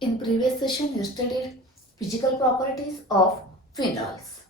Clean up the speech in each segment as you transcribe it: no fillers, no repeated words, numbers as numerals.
In previous session, you studied physical properties of phenols.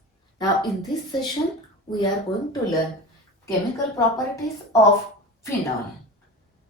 Now, in this session, we are going to learn chemical properties of phenol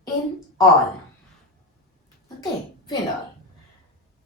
in all. Okay, phenol.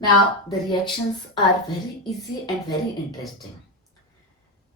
Now, the reactions are very easy and very interesting.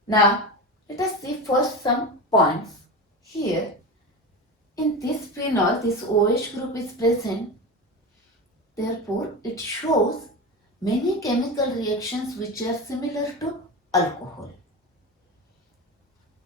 Now, let us see first some points. Here, in this phenol, this OH group is present. Therefore, it shows many chemical reactions which are similar to alcohol.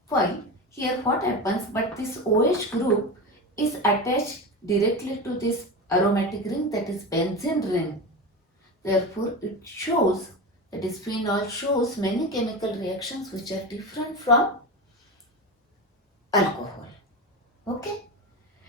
Fine, here what happens, but this OH group is attached directly to this aromatic ring, that is benzene ring. Therefore, it shows, that is phenol shows many chemical reactions which are different from alcohol. Okay.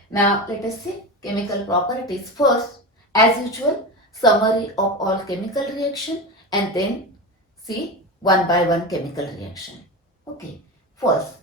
Now, let us see chemical properties. First, as usual, summary of all chemical reaction and then see one by one chemical reaction. Okay. First,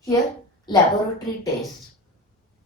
here laboratory test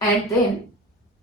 and then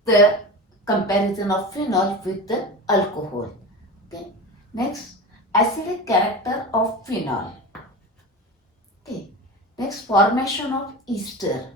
the comparison of phenol with the alcohol. Okay. Next, acidic character of phenol. Okay. Next, formation of ester.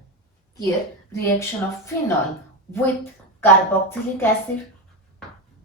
Here, reaction of phenol with carboxylic acid.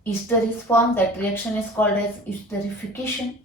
Ester is formed. That reaction is called as esterification.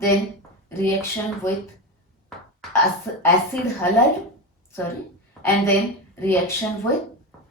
Then, reaction with acid halide. And then reaction with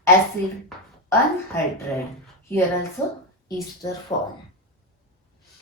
acid anhydride. Here also ester form.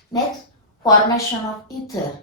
Next, formation of ether.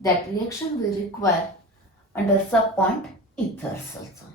That reaction we require under subpoint ethers also.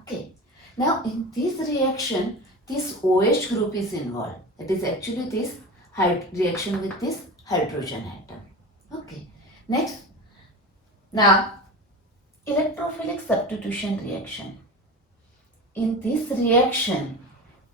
Okay. Now in this reaction, this OH group is involved. It is actually this reaction with this hydrogen atom. Okay. Next. Now, electrophilic substitution reaction. In this reaction,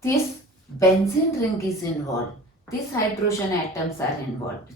this benzene ring is involved. These hydrogen atoms are involved.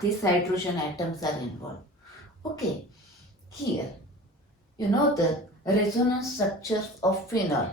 These hydrogen atoms are involved. Okay. Here, you know the resonance structures of phenol.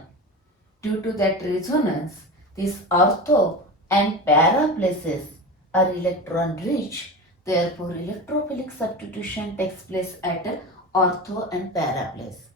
Due to that resonance, these ortho and para places are electron rich. Therefore, electrophilic substitution takes place at a ortho and para place.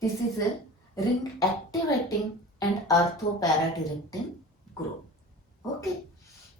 This is a ring activating and ortho para directing group. Okay.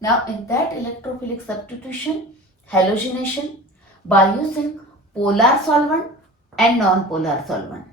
Now, in that electrophilic substitution, halogenation by using polar solvent and non-polar solvent.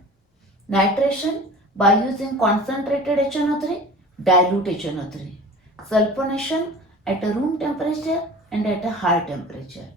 Nitration by using concentrated HNO3, dilute HNO3. Sulfonation at a room temperature and at a high temperature.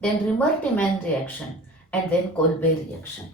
Then Remer-Tiemann reaction and then Kolbe reaction.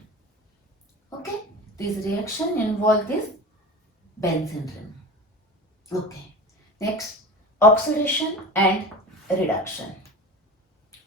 Okay, this reaction involve this benzene ring. Okay, next oxidation and reduction.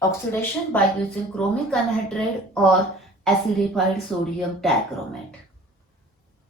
Oxidation by using chromic anhydride or acidified sodium dichromate.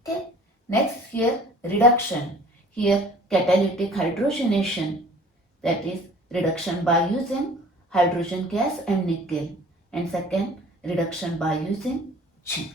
Okay. Next here reduction. Here catalytic hydrogenation, that is reduction by using hydrogen gas and nickel, and second reduction by using zinc.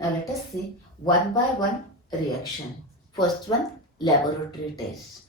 Now let us see one by one reaction. First one, laboratory test.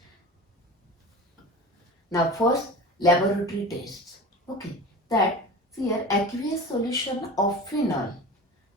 Now first laboratory tests. Okay, that here aqueous solution of phenol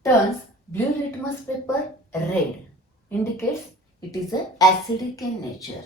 turns blue litmus paper red, indicates it is a acidic in nature.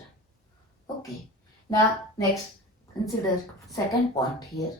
Okay, now next consider second point here.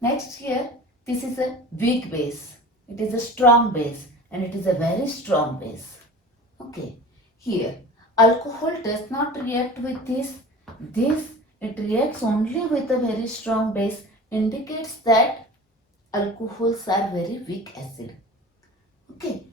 Next here, this is a weak base, it is a strong base and it is a very strong base. Okay, here alcohol does not react with this, it reacts only with a very strong base, indicates that alcohols are very weak acid. Okay,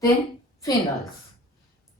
then phenols.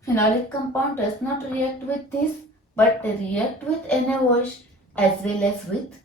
Phenolic compound does not react with this, but they react with NaOH as well as with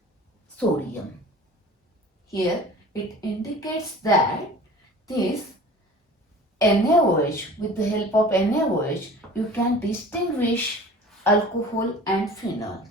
sodium. Here it indicates that this NaOH, with the help of NaOH, you can distinguish alcohol and phenol.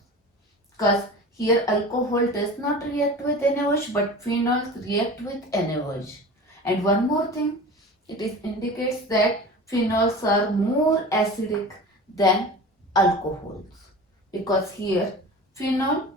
Because here alcohol does not react with NaOH, but phenols react with NaOH. And one more thing, it indicates that phenols are more acidic than alcohols, because here Phenol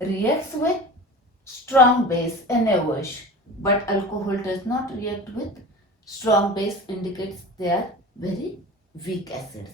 reacts with strong base NaOH, but alcohol does not react with strong base, indicates they are very weak acids.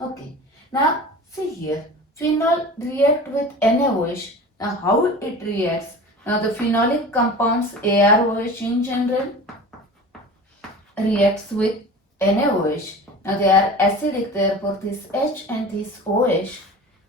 Okay, now see here, phenol react with NaOH. Now how it reacts? Now the phenolic compounds AROH in general reacts with NaOH. Now they are acidic, therefore this H and this OH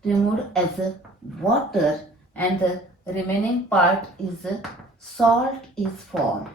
removed as a water, and the remaining part is a salt is formed.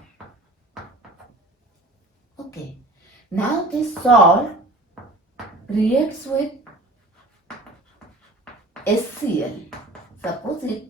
Okay, now this salt reacts with HCl. Suppose if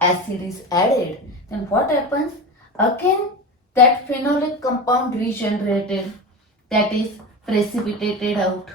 acid is added, then what happens? Again that phenolic compound regenerated, that is precipitated out.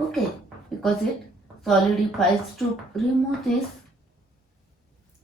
Okay, because it solidifies to remove this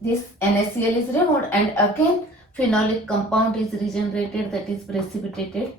NaCl is removed, and again phenolic compound is regenerated, that is precipitated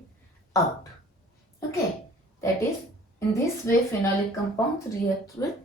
out. Okay, that is in this way phenolic compounds react with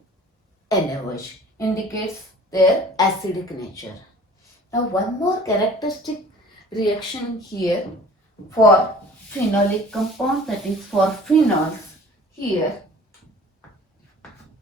NaOH, indicates their acidic nature. Now one more characteristic reaction here for phenolic compound, that is for phenols. Here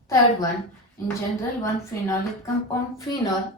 third one, in general one phenolic compound phenol.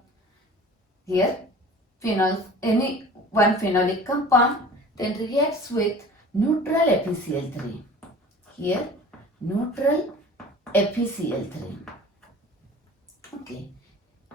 Here phenols, any one phenolic compound then reacts with neutral FeCl3. Here neutral FeCl3. Okay,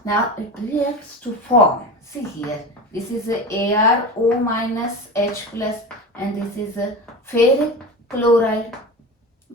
now it reacts to form, see here, this is a ArO minus H plus, and this is a ferric chloride.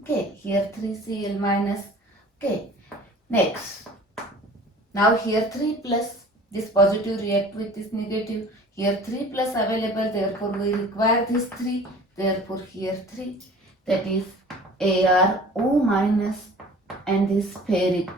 Okay, here 3Cl minus. Okay, next, now here 3 plus, this positive react with this negative, here 3 plus available, therefore we require this 3, therefore here 3, that is ArO minus, and this ferric,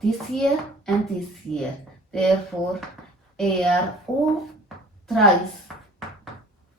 this here and this here, therefore ArO thrice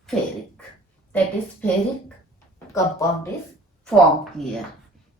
ferric, that is ferric compound is formed here.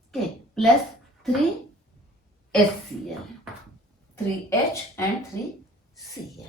Okay, plus 3 HCl, 3H and 3Cl.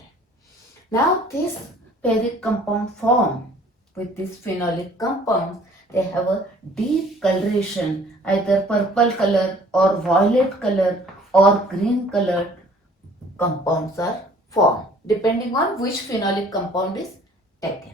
Now this ferric compound formed with this phenolic compound, they have a deep coloration, either purple color or violet color or green colored compounds are formed, depending on which phenolic compound is taken.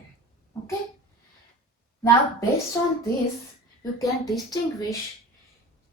Okay. Now based on this, you can distinguish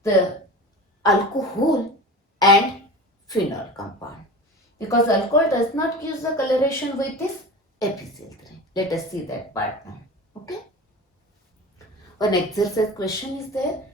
the alcohol and phenol compound, because alcohol does not give the coloration with this FeCl3. Let us see that part now. Okay. One exercise question is there.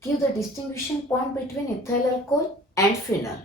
Give the distinguishing point between ethyl alcohol and phenol.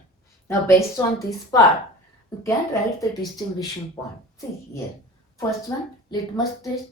Now based on this part, you can write the distinguishing point. See here. First one, litmus test.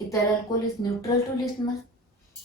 Ethyl alcohol is neutral to litmus,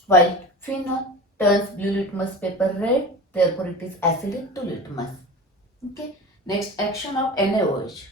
while phenol turns blue litmus paper red, therefore it is acidic to litmus. Okay. Next, action of NaOH.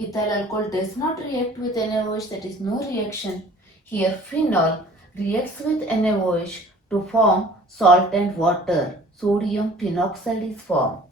Ethyl alcohol does not react with NaOH, that is no reaction. Here phenol reacts with NaOH to form salt and water. Sodium phenoxide is formed.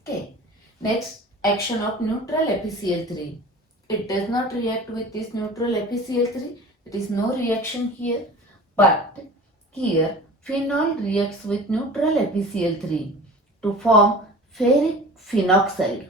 Okay. Next, action of neutral FeCl3. It does not react with this neutral FeCl3. It is no reaction here. But here phenol reacts with neutral FeCl3 to form ferric phenoxide.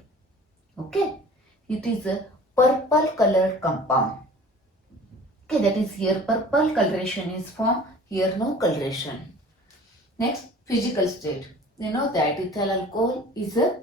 Okay. It is a purple colored compound. Okay, that is here purple coloration is formed, here no coloration. Next, physical state. You know that ethyl alcohol is a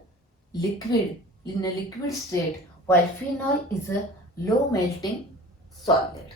liquid, in a liquid state, while phenol is a low melting solid.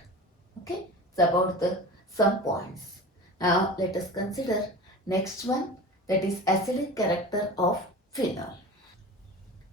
Okay, it's about the some points. Now let us consider next one, that is acidic character of phenol.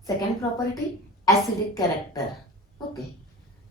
Second property, acidic character. Okay.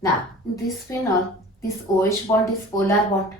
Now in this phenol, this OH bond is polar bond.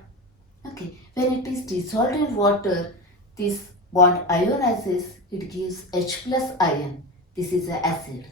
Okay. When it is dissolved in water, this bond ionizes, it gives H plus ion. This is an acid.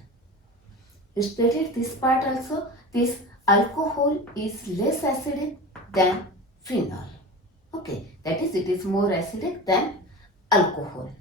You stated this part also, this alcohol is less acidic than phenol. Okay. That is, it is more acidic than alcohol.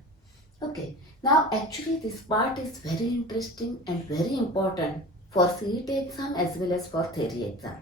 Okay, now actually this part is very interesting and very important for CET exam as well as for theory exam.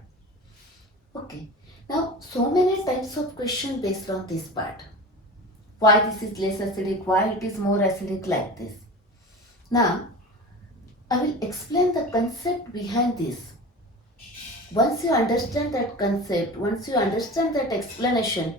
Okay, now so many types of question based on this part. Why this is less acidic, why it is more acidic, like this. Now, I will explain the concept behind this. Once you understand that concept, once you understand that explanation,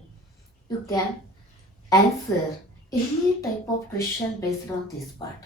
you can answer any type of question based on this part.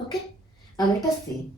Okay? Now let us see.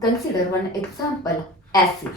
Consider one example, acid,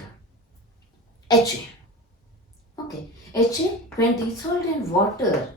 Ha. Okay, Ha when dissolved in water,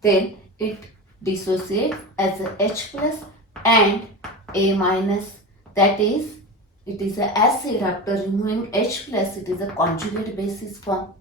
then it dissociates as a H plus and A minus, that is, it is an acid. After removing H plus, it is a conjugate basis form.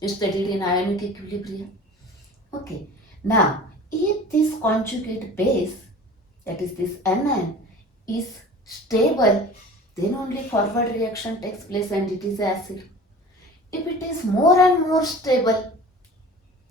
You studied in ionic equilibrium. Okay, now if this conjugate base, that is this anion, is stable, then only forward reaction takes place and it is acid. If it is more and more stable,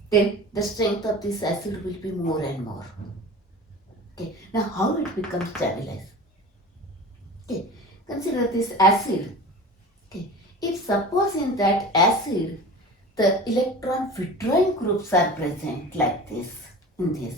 then the strength of this acid will be more and more. Okay, now how it becomes stabilized? Okay, consider this acid. Okay, if suppose in that acid the electron withdrawing groups are present like this, in this,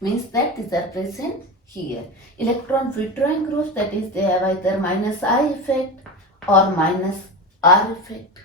means that these are present here. Electron withdrawing groups, that is, they have either minus I effect or minus R effect.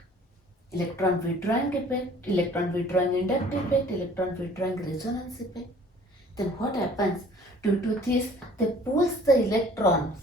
Electron withdrawing effect, electron withdrawing inductive effect, electron withdrawing resonance effect. Then what happens? Due to this, they pulls the electrons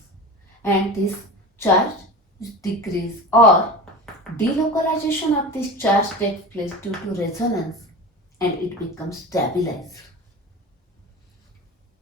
and this charge is decreased, or delocalization of this charge takes place due to resonance and it becomes stabilized.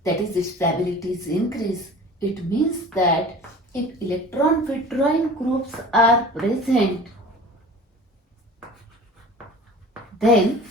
That is, its stability is increased. It means that if electron withdrawing groups are present, then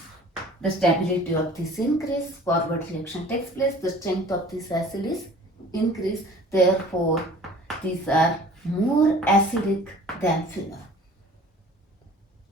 the stability of this increase, forward reaction takes place, the strength of this acid is increased, therefore these are more acidic than phenol.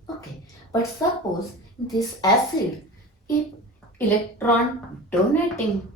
Okay, but suppose this acid, if electron donating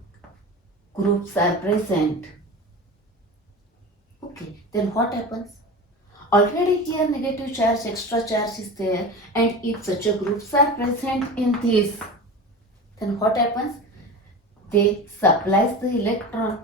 groups are present, okay, then what happens? Already here negative charge, extra charge is there, and if such a groups are present in this, then what happens? They supplies the electron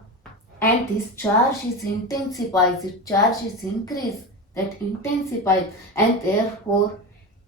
and this charge is intensifies, its charge is increased, that intensifies, and therefore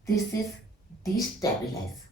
this is destabilized.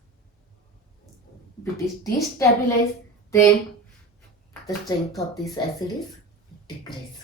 If it is destabilized, then the strength of this acid is decreased.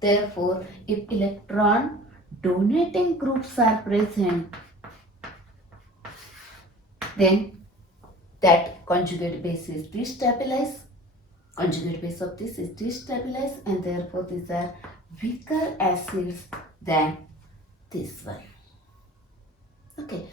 Therefore, if electron donating groups are present, then that conjugate base is destabilized, conjugate base of this is destabilized, and therefore these are weaker acids than this one. Okay,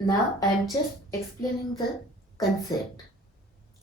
now I am just explaining the concept.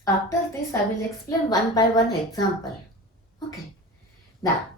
After this, I will explain one by one example. Okay, now,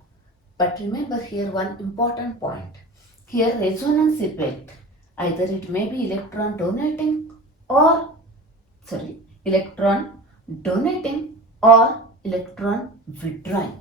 but remember here one important point. Here resonance effect, either it may be electron donating or electron withdrawing.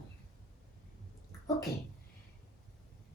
Okay,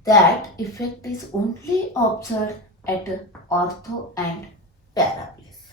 that effect is only observed at ortho and para place.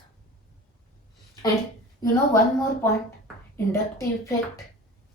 And you know one more point, inductive effect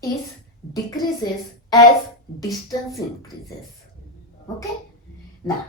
is decreases as distance increases. Okay, now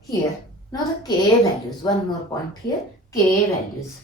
here, now the Ka values, one more point here, Ka values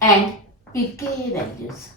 and pKa values.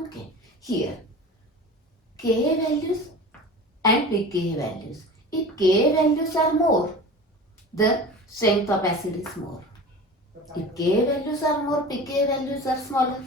Okay, here Ka values and pKa values. If Ka values are more, the strength of acid is more. If Ka values are more, pKa values are smaller.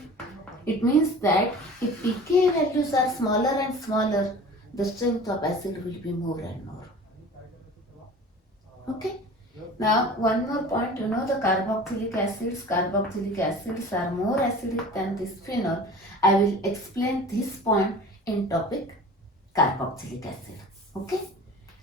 It means that if pKa values are smaller and smaller, the strength of acid will be more and more. Okay. Now one more point, you know the carboxylic acids are more acidic than this phenol. I will explain this point in topic carboxylic acid. Okay.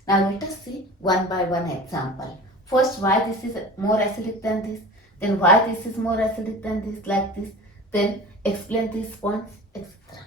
Now let us see one by one example. First, why this is more acidic than this, then why this is more acidic than this, like this. then explain these points, etc.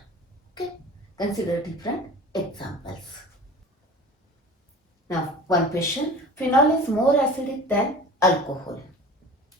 Okay, consider different examples. Now, one question, phenol is more acidic than alcohol.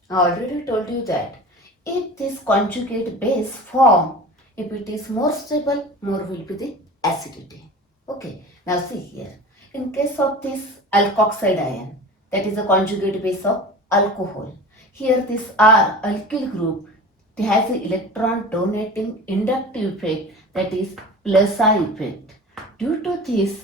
I already told you that if this conjugate base form, if it is more stable, more will be the acidity. Okay, now see here. In case of this alkoxide ion, that is a conjugate base of alcohol. Here this R, alkyl group, it has an electron donating inductive effect, that is plus I effect. Due to this,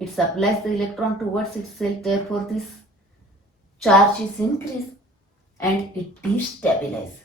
it supplies the electron towards itself, therefore this charge is increased and it destabilizes.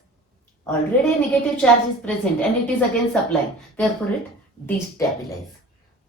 Already negative charge is present and it is again supplying, therefore it destabilizes.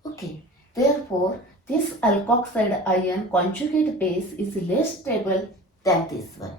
Okay, therefore this alkoxide ion conjugate base is less stable than this one.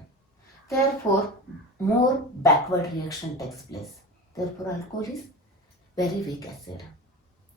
Therefore more backward reaction takes place. Therefore alcohol is very weak acid.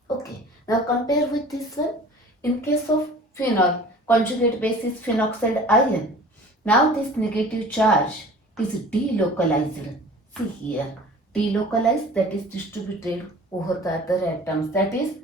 Okay, now compare with this one. In case of phenol, conjugate base is phenoxide ion. Now this negative charge is delocalized. See here, delocalized, that is distributed over the other atoms. That is,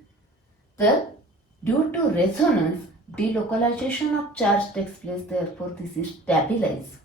due to resonance, delocalization of charge takes place. Therefore, this is stabilized.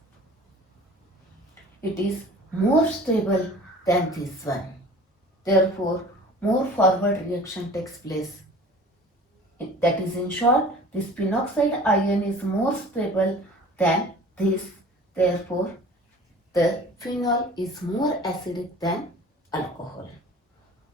It is more stable than this one. Therefore, more forward reaction takes place. That is, in short, this phenoxide ion is more stable than this. Therefore, the phenol is more acidic than alcohol.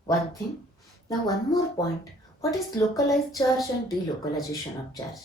One thing. Now one more point. What is localized charge and delocalization of charge?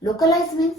Localized means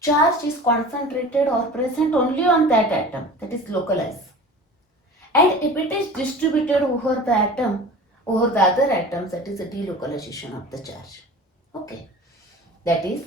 charge is concentrated or present only on that atom. That is localized. And if it is distributed over the atom, over the other atoms, that is a delocalization of the charge. Okay. That is,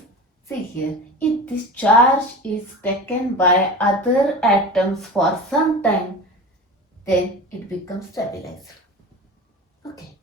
see here, if this charge is taken by other atoms for some time, then it becomes stabilized. Okay.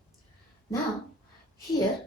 Now, here,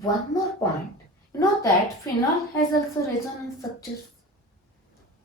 one more point. You know that phenol has also resonance structures.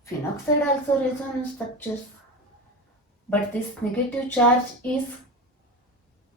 Phenoxide also resonance structures. But this negative charge is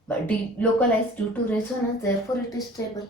delocalized due to resonance, therefore it is stable.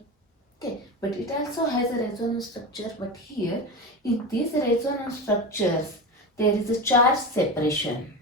Okay, but it also has a resonance structure, but here in these resonance structures there is a charge separation.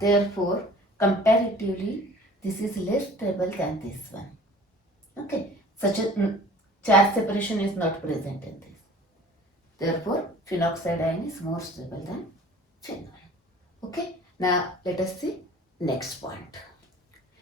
Therefore, comparatively this is less stable than this one. Okay, such a charge separation is not present in this. Therefore, phenoxide ion is more stable than phenol. Okay, now let us see next point.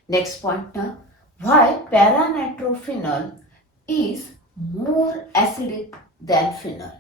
Next point now, why para-nitrophenol is more acidic than phenol.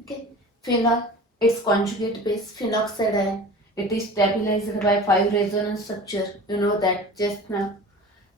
Okay, phenol, its conjugate base phenoxide ion, it is stabilized by 5 resonance structure. You know that just now.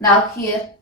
Now here,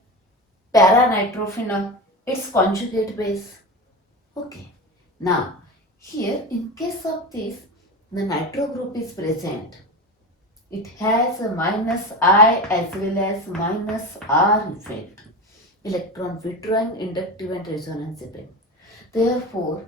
para-nitrophenol, its conjugate base. Okay, now here in case of this, the nitro group is present. It has a minus I as well as minus R effect, electron withdrawing, inductive and resonance effect. Therefore,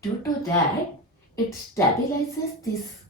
due to that, it stabilizes this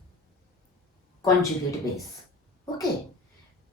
conjugate base. Okay.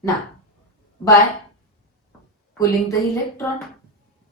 Now, by pulling the electron,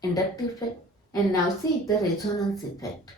inductive effect, and now see the resonance effect.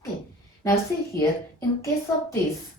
Okay. Now see here, in case of this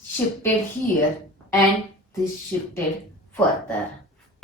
shifted here and this shifted further.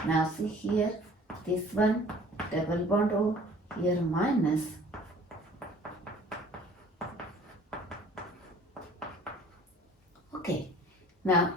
Now see here, this one double bond O, here minus. Okay, now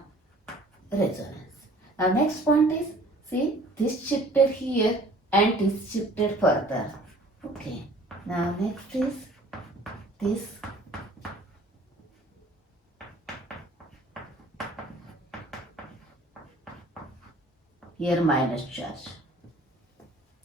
resonance. Now next point is, see this shifted here and this shifted further. Okay, now next is this. Here minus charge.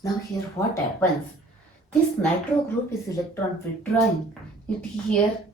Now here what happens? This nitro group is electron withdrawing. It here,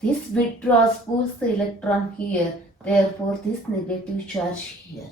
this withdraws, pulls the electron here. Therefore this negative charge here.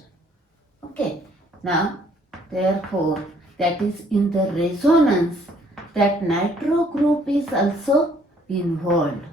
Okay. Now therefore that is in the resonance, that nitro group is also involved.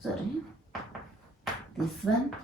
Sorry. this one.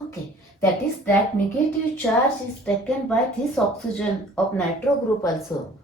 Okay, that is that negative charge is taken by this oxygen of nitro group also.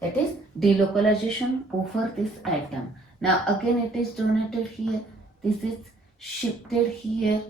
That is delocalization over this atom. Now again it is donated here. This is shifted here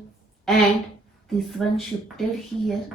and this one shifted here.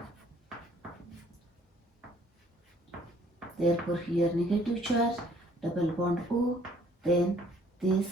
Therefore here negative charge, double bond O, then this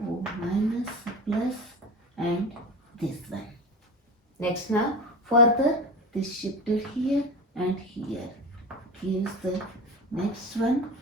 O minus plus and this one. Next now further this shifted here and here gives the next one.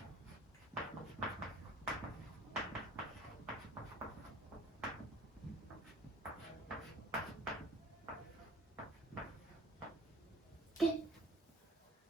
Okay.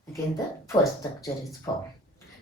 Again the first structure is formed.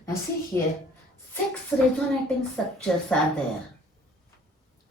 Now see here 6 resonating structures are there.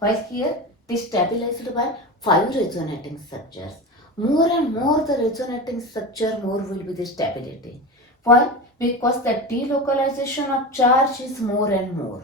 While here it is stabilized by 5 resonating structures. More and more the resonating structure, more will be the stability. Why? Because the delocalization of charge is more and more.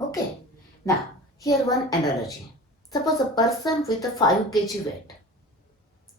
Okay. Now, here one analogy. Suppose a person with a 5 kg weight.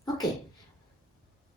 Okay.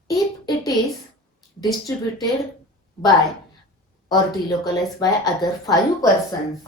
If it is distributed by or delocalized by other 5 persons,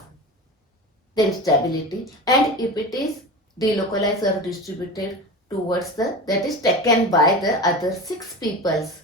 then stability. And if it is delocalized or distributed towards that is taken by the other 6 peoples,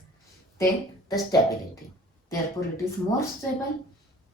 then the stability. Therefore it is more stable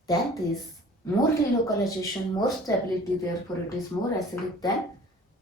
than this. More delocalization, more stability, therefore it is more acidic than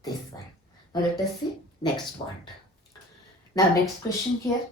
this one. Now let us see next point. Now next question here.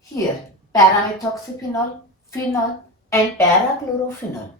Here paramethoxyphenol, phenol and parachlorophenol.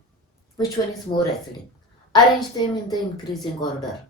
Which one is more acidic? Arrange them in the increasing order.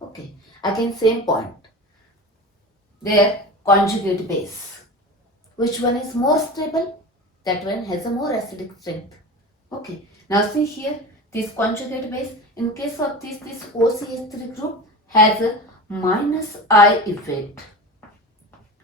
Okay. Again same point. Their conjugate base. Which one is more stable? That one has a more acidic strength. Okay. Now see here, this conjugate base, in case of this OCH3 group has a minus I effect.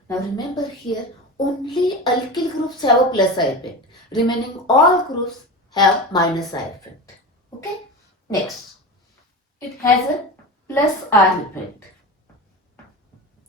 Now remember here, only alkyl groups have a plus I effect. Remaining all groups have minus I effect. Okay. Next, it has a plus R effect.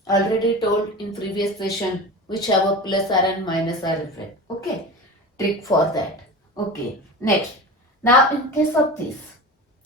Already told in previous session which have a plus R and minus R effect. Okay, trick for that. Okay, next. Now in case of this,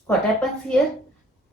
what happens here?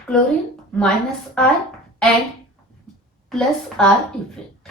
Chlorine minus I and plus R effect.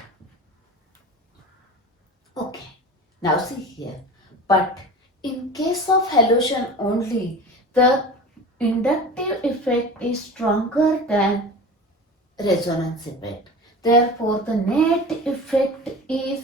Okay, now see here. But in case of halogen only, the inductive effect is stronger than resonance effect. Therefore, the net effect is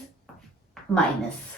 minus.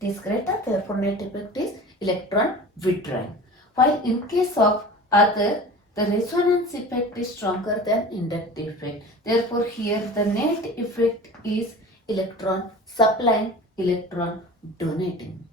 It is greater, therefore net effect is electron withdrawing. While in case of other, the resonance effect is stronger than inductive effect. Therefore, here the net effect is electron supplying, electron donating.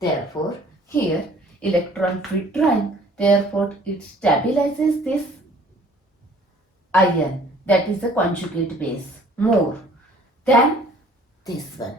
Therefore, here electron withdrawing, therefore it stabilizes this ion, that is the conjugate base, more than this one.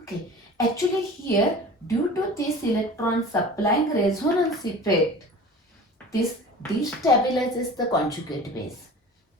Okay, actually here due to this electron supplying resonance effect, this destabilizes the conjugate base.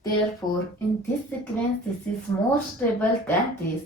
Therefore, in this sequence, this is more stable than this,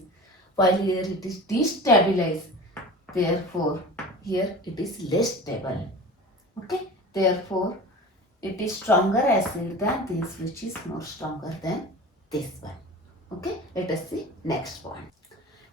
while here it is destabilized. Therefore, here it is less stable. Okay, therefore, it is stronger acid than this, which is more stronger than this one. Okay, let us see next point.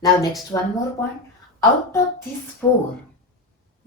Now, next one more point. Out of these 4,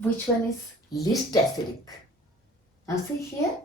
which one is least acidic? Now, see here,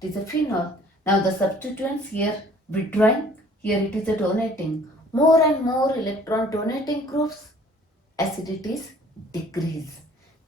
it is a phenol. Now, the substituents here withdrawing, here it is a donating. More and more electron donating groups, acidities decrease.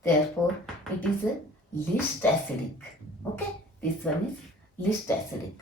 Therefore, it is a least acidic. Okay, this one is least acidic.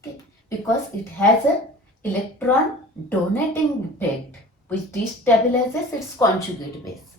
Okay, because it has a electron donating effect which destabilizes its conjugate base.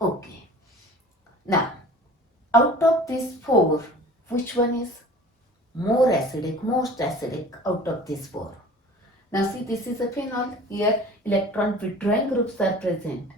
Okay. Now, out of these 4, which one is more acidic, most acidic out of these 4? Now see, this is a phenol. Here electron withdrawing groups are present.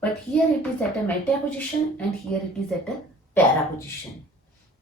But here it is at a meta position and here it is at a para position.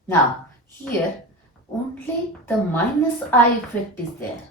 Now, here only the minus I effect is there.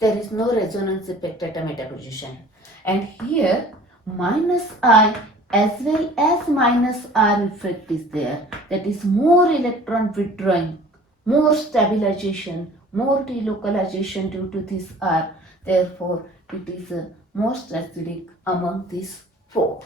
There is no resonance effect at a metaposition. And here minus I as well as minus R effect is there. That is more electron withdrawing, more stabilization, more delocalization due to this R. Therefore, it is most acidic among these four.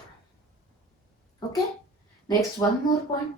Okay? Next, one more point.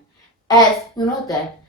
As you know that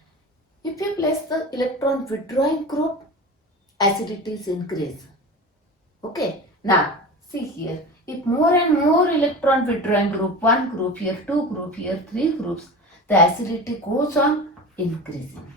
if you place the electron withdrawing group, acidity is increased. Okay? Now, see here. If more and more electron withdrawing group, one group here, two group here, three groups, the acidity goes on increasing.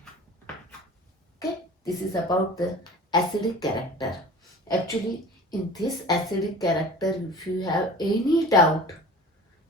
Okay? This is about the acidic character. Actually, in this acidic character, if you have any doubt,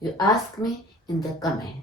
you ask me in the comment.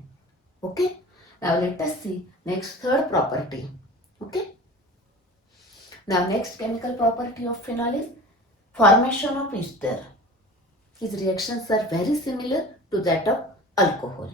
Okay? Now let us see next third property. Okay? Now next chemical property of phenol is formation of ester. His reactions are very similar to that of alcohol.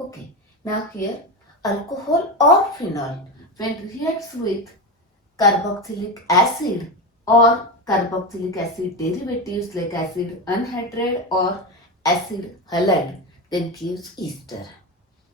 Okay. Now here alcohol or phenol when reacts with carboxylic acid or carboxylic acid derivatives like acid anhydride or acid halide then gives ester.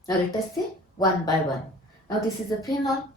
Now let us see one by one. Now this is a phenol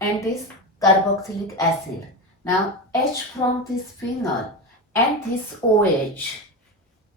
and this carboxylic acid. Now H from this phenol and this OH,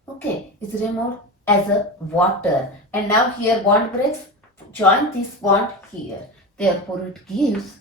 okay, is removed as a water, and now here bond breaks, join this bond here. Therefore it gives,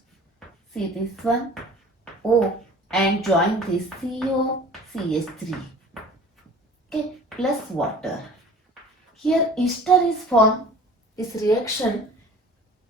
see this one, O and join this CO, CH3, okay, plus water. Here ester is formed, this reaction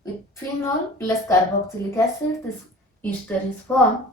with phenol plus carboxylic acid, this ester is formed.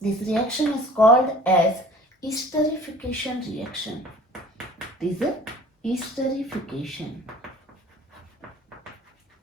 This reaction is called as esterification reaction. It is a esterification.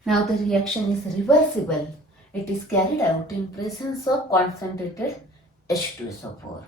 Now the reaction is reversible. It is carried out in presence of concentrated H2SO4.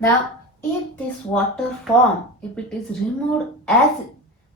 Now if this water form, if it is removed as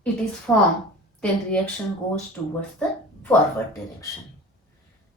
it is formed, then reaction goes towards the forward direction.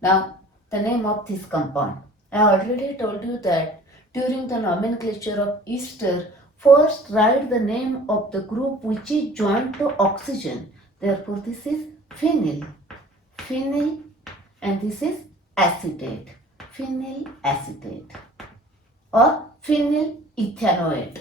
Now the name of this compound. I already told you that during the nomenclature of ester, first write the name of the group which is joined to oxygen. Therefore this is phenyl, and this is acetate, phenyl acetate or phenyl ethanoate.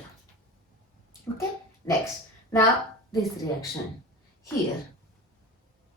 Okay, next. Now this reaction. Here,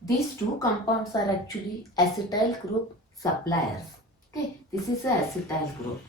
these two compounds are actually acetyl group suppliers. Okay, this is an acetyl group.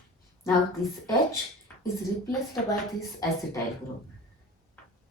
Now this H is replaced by this acetyl group.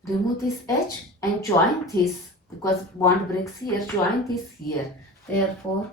Remove this H and join this, because bond breaks here, join this here. Therefore,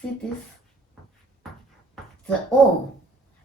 see this, the O,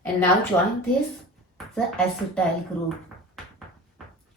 and now join this, the acetyl group.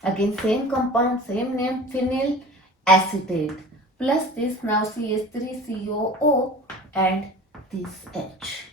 Again same compound, same name, phenyl acetate, plus this now CH3COO and this H.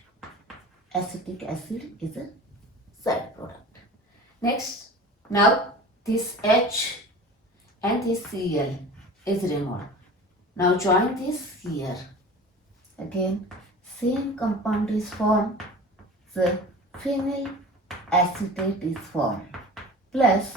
Acetic acid is a side product. Next, now this H and this Cl is removed. Now join this here. Again, same compound is formed. The phenyl acetate is formed plus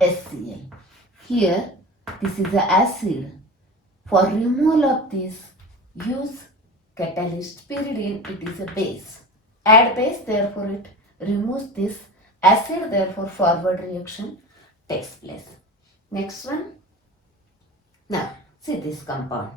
HCl. Here, this is the acid. For removal of this, use catalyst pyridine. It is a base. Add base, therefore it removes this acid, therefore forward reaction takes place. Next one. Now, see this compound.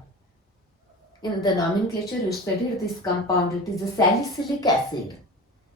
In the nomenclature, you studied this compound. It is a salicylic acid.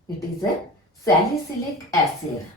It is a salicylic acid.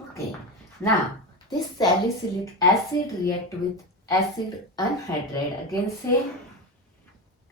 Okay. Now, this salicylic acid react with acid anhydride. Again, same.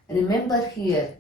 Remember here,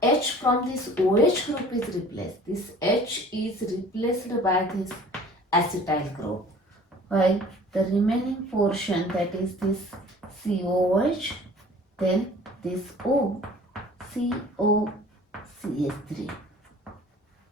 H from this OH group is replaced. This H is replaced by this acetyl group, while the remaining portion, that is this COOH, then this O, COCH3.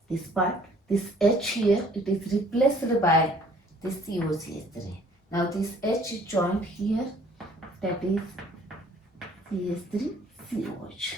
This part, this H here, it is replaced by this COCH3. Now this H is joined here that is CH3COH.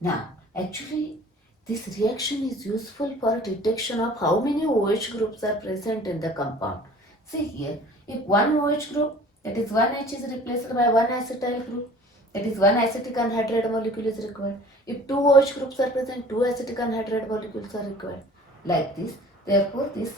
Now, actually, this reaction is useful for detection of how many OH groups are present in the compound. See here, if one OH group, that is one H is replaced by one acetyl group, that is one acetic anhydride molecule is required. If two OH groups are present, two acetic anhydride molecules are required. Like this, therefore this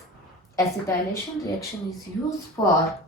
acetylation reaction is used for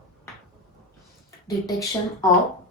detection of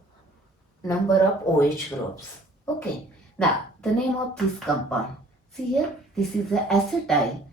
number of OH groups. Okay, now the name of this compound. See here, this is the acetyl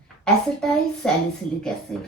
salicylic acid.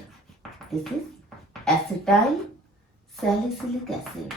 This is acetyl salicylic acid.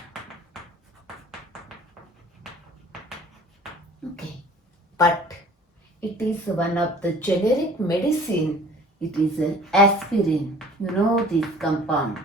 Okay, but it is one of the generic medicine. It is an aspirin. You know this compound.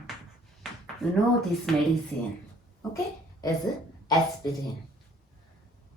You know this medicine. Okay, as a aspirin.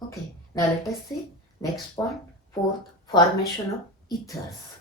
Okay, now let us see next point, fourth, formation of ethers.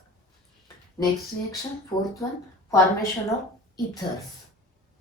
Next reaction, fourth one, formation of ethers.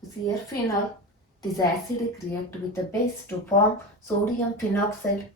You see here, phenol. This acidic react with the base to form sodium phenoxide.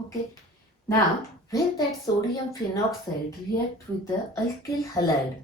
Okay, now when that sodium phenoxide react with the alkyl halide,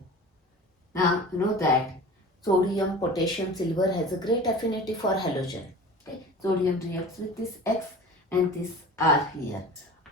now you know that sodium, potassium, silver has a great affinity for halogen. Okay, sodium reacts with this X and this R here.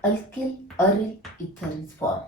Alkyl aryl ether is formed.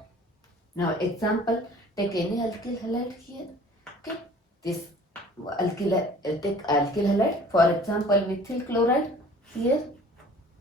Now example, take any alkyl halide here. Okay, this take alkyl halide, for example methyl chloride here.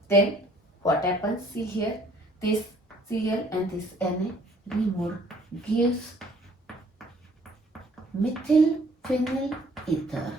Then what happens? See here, this Cl and this Na removed gives methyl phenyl ether.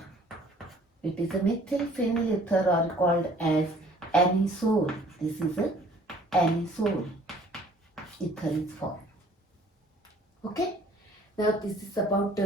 It is a methyl phenyl ether or called as anisole. This is a anisole ether is formed. Okay. Now this is about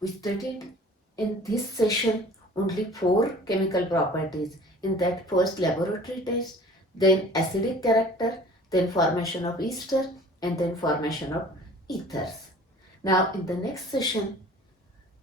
we studied in this session only 4 chemical properties. In that, first laboratory test, then acidic character, then formation of ester, and then formation of ethers. Now in the next session,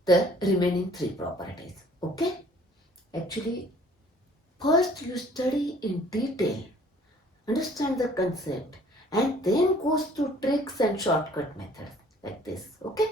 the remaining 3 properties. Okay? Actually, first you study in detail, understand the concept, and then goes to tricks and shortcut methods like this. Okay?